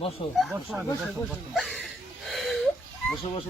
বসো বসো বসো বসো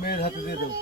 মেয়ের হাতে দিয়ে দেবো।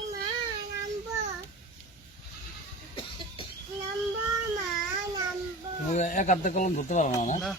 এক হাতে কলম ধরতে পারবো না।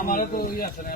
আমারও তো ইয়ে আছে না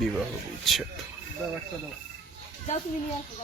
বিবাহ বিচ্ছেদ। যাও তুমি নিয়ে আসো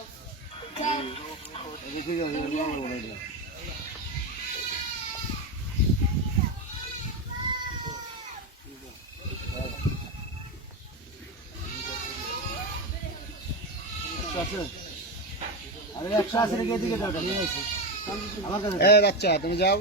বাচ্চা তুমি যাও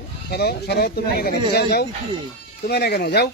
সরো তুমি কেন যাও তুমি না কেন যাও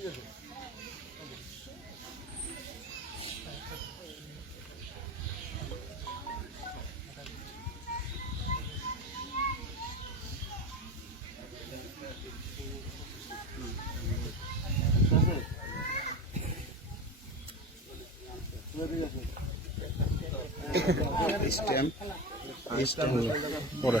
পরে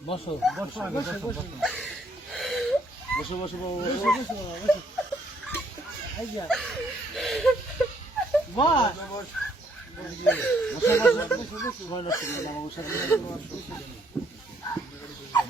বসো বসো বসো বসো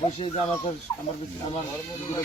বসে আমার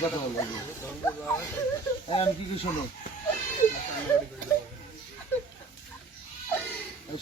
কথা বলবো আমি কি শোনো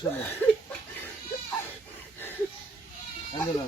শোনো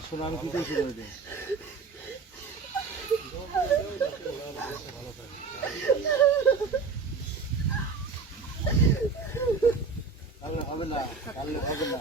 শোনো আমি কি কইছি বলতে হবে না হবে না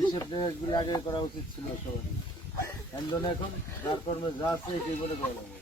হিসেবগুলো আগে করা উচিত ছিল সবার এখন যার কর্মে যা আছে সেই বলে করা যাবে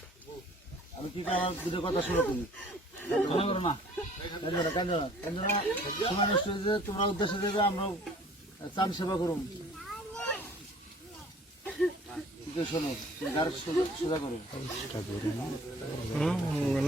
আমি কি আমার দুটো কথা শুরু করি না কান্দনা সময় নষ্ট হয়েছে তোমরা উদ্দেশ্য দেবে আমরাও চান সেবা করুন শোনো গার সোজা করো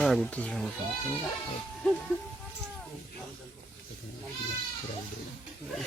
না করতেছি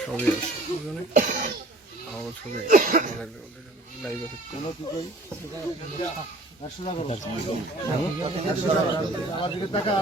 সবই আছে আমার ছবি লাইভ কোনো কি করি সোজা করো আমার দিকে টাকা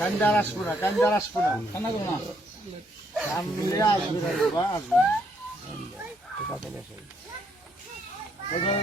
কান্দার আসবো না কান্দার আসবো না কান্না করো না আমি আসবে না বাবা আসবে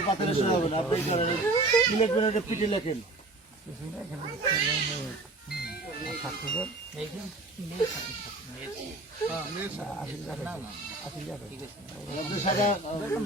পাতালে সোজা হবে না আপনি কি লিখবেন একটা পিঠে লেখেন সাদা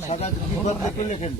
সাদা লেখেন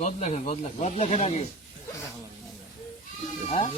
গদ লেখেন গদ লেখেন আগে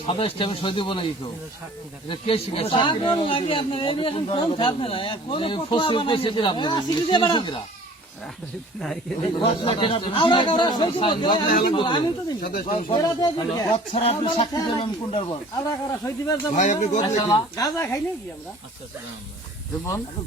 সাদা স্টেপে সই দিব না দিত কে শিখেছে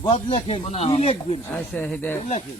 গদ লেখেন কি লিখবেন লেখেন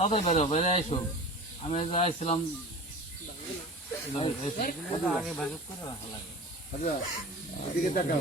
তাড়াতাড়ি বেরো, বেরে আইসো। আমি এই যে আইছিলাম আগে ভাগ করে রাখা লাগে। আচ্ছা এদিকে তাকাও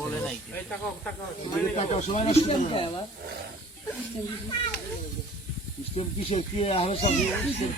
বলে নাই কি। এদিকে তাকাও সময় নষ্ট করো না। সিস্টেম কিসের কি আরো সব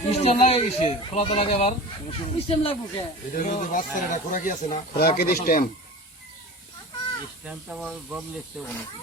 সিস্টেম লাগে কিসে? খোলা তো লাগে আবার। সিস্টেম লাগবো কে? এটার মধ্যে বাচ্চারা না খোরাকি আছে না খোরাকি সিস্টেম স্ট্যাম্পটা আবার গম লিখতে হবে নাকি?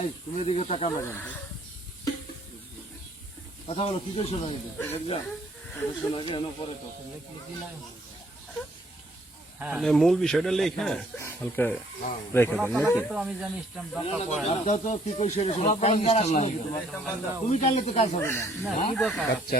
এই তুমি এদিকে তাকাও না কেন? কথা বলো কি কইছো না এটা শোনা কেন পরে তো মানে মূল বিষয়টা লেখা হালকা রেখে দেন নাকি? তো আমি জানি স্ট্যাম্প দরকার পড়ে না। আপনার তো কি কইছো না শোনা কান্দার আসলে তুমি কানলে তো কাজ হবে না না, কি দরকার? আচ্ছা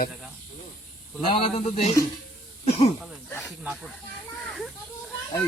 জামা কাপড় তো দেই। ঠিক না করছি। এই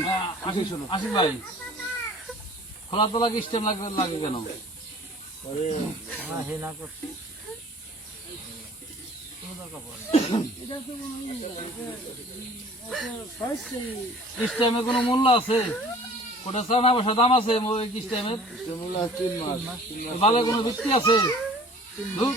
কি শোনো আশিক ভাই, খোলা তো লাগে স্ট্যাম্প লাগে কেন? আরে হ্যাঁ, হে না করছি। কোনো দরকার পড়ে না। স্ট্যাম্পের কোনো মূল্য আছে? ওটা চানা পয়সা দাম আছে স্ট্যাম্পের? সিস্টেমগুলো 3 মাস ভালো কোনো ভিত্তি আছে? ধুর,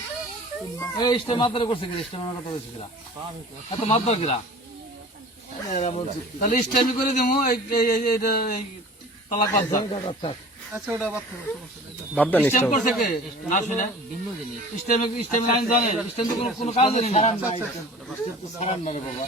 এই স্ট্যাম্প মাত্রা করছে কিনা? স্ট্যাম্পের কথা বলছে কিনা? এত মাত্রা কিনা? এরা বলছে তাহলে স্ট্যাম্প করে দিব এইটা তালাক বাচ্চা। বাদ দেন স্ট্যাম্প করছে কে? না শুনে ভিন্ন জিনিস। স্ট্যাম্প লাইন জানে? স্ট্যাম্প কোনো কাজ নেই। সারান না রে বাবা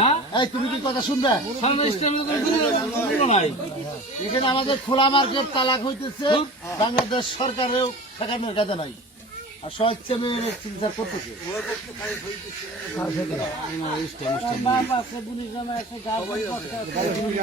হ্যাঁ, এই তুমি কি কথা শুনবে সামনে স্ট্যাম্প কোনো নাই। এখানে আমাদের খোলা মার্কেট তালাক হইতেছে বাংলাদেশ সরকারেও ঠেকানোর কাজে নাই আর স্বেচ্ছা মেয়ে চিন্তা করতেছে তুমি কি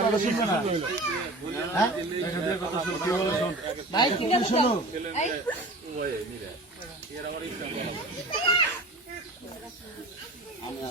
আমরা শুনবে না হ্যাঁ ভাই ঠিক আছে শোনো এই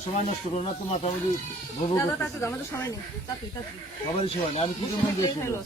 সময় নষ্ট করো না তোমার তাহলে ভবু দাদা তাতে আমাদের সময় নেই তাতে সবারই সময় না আমি কি মন দিয়ে শুনো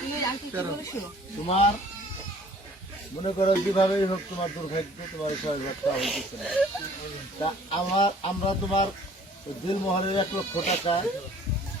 তুমি আন্টি কি বলে শোনো তোমার মনে করো যেভাবেই হোক তোমার দুর্ভাগ্য তোমার সহযোগিতা হইতেছে না তা আমরা তোমার দিলমোহরের 1 লক্ষ টাকা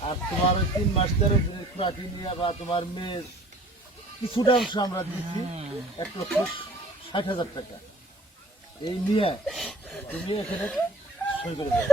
আর তোমার ওই 3 মাস ধরে খুঁড়াটি নিয়ে বা তোমার মেয়ের কিছুটা অংশ আমরা দিচ্ছি 1,60,000 টাকা এই নিয়ে তুমি এখানে সই করে দাও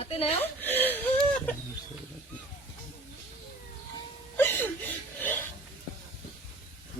হাতে নাও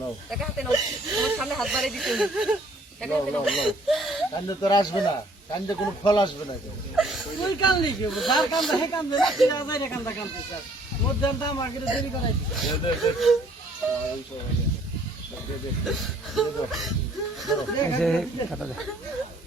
নাও টাকা হাতে নাও তোমার সামনে হাত বাড়িয়ে দিতে হবে টাকা নাও হাতে নাও নাও নাও কান্দে তোর আসবে না কান্দে কোনো ফল আসবে না তুই কানলি কি যার কান্দা হে কান্দে না তুই আজাই রে কান্দা কান্দে স্যার মধ্যমটা আমাকে দেরি করাই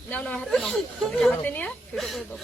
নাও নাও হাতে নাও এটা হাতে নিয়ে সেটা করে দাও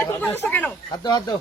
এত বড় কেন হাত দাও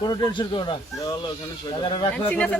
কোনো টেনশন করো না টাকাটা রাখো এখন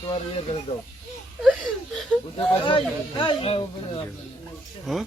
তোমার ইয়ে করে দাও বুঝতে পারছো হুম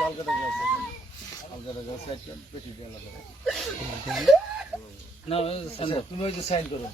কালকাটা গেছে কালকাটা গেছে একটা পেটি দিয়ে লাগা না, আচ্ছা তুমি ওই যে সাইন করো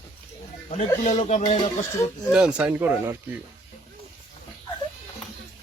অনেকগুলো লোক আমরা এরা কষ্ট করতেছি দেন সাইন করেন আর কি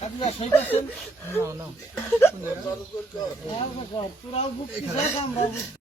আপনারা সই করছেন তোরাও বুক কিসা কামড়া